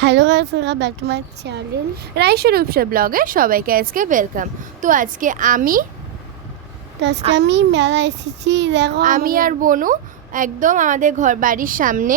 Hello guys, welcome back to my channel Raisur উৎসব ব্লগে সবাইকে আজকে ওয়েলকাম। তো আজকে আমি মেলা এসেছি। দেখো আর বনু একদম আমাদের বাড়ির সামনে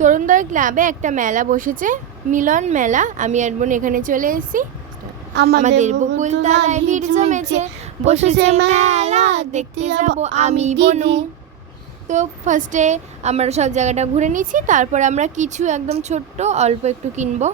তরুণদয় ক্লাবে একটা মেলা বসেছে, মিলন মেলা। আমি আর বোন এখানে চলে এসেছি। আমাদের বকুলতলায় ভিড় জমেছে, বসেছে মেলা, দেখতে যাব আমি বনু। তো ফার্স্টে আমরা সব জায়গাটা ঘুরে নিয়েছি, তারপর আমরা কিছু একদম ছোট্ট অল্প একটু কিনবো।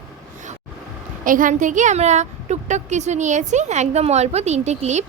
এখান থেকে আমরা টুকটাক কিছু নিয়েছি, একদম অল্প 3টে ক্লিপ।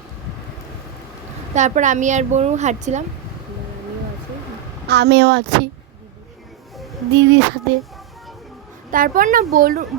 তারপর আমি আর বনু হাঁটছিলাম। আমিও আছি দিদির সাথে। তারপর না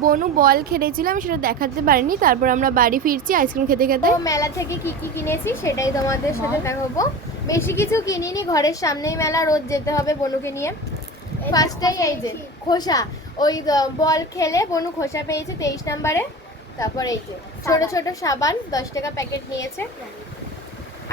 বনু বল খেলেছিল, আমি সেটা দেখাতে পারিনি। তারপর আমরা বাড়ি ফিরছি আইসক্রিম খেতে খেতে। মেলা থেকে কি কি কিনেছি সেটাই তোমাদের সাথে দেখাবো। বেশি কিছু কিনিনি, ঘরের সামনেই মেলা, রোজ যেতে হবে বনুকে নিয়ে। ফার্স্টেই এই যে খোসা, ওই বল খেলে বনু খোসা পেয়েছে 23 নম্বরে। তারপর এই যে ছোট ছোট সাবান 10 টাকা প্যাকেট নিয়েছে,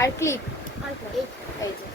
আর ক্লিপ। এই যে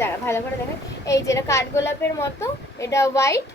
দাঁড়া ভালো করে দেখেন, এই যে এটা কাঠগোলাপের মতো, এটা হোয়াইট,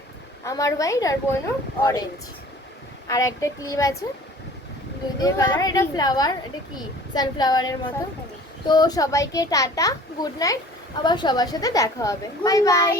আমার হোয়াইট আর বনুর অরেঞ্জ। আর একটা ক্লিপ আছে দুই দিয়ে কালার, এটা ফ্লাওয়ার, এটা কি সানফ্লাওয়ারের মতো। তো সবাইকে টাটা, গুড নাইট, আবার সবার সাথে দেখা হবে, বাই বাই।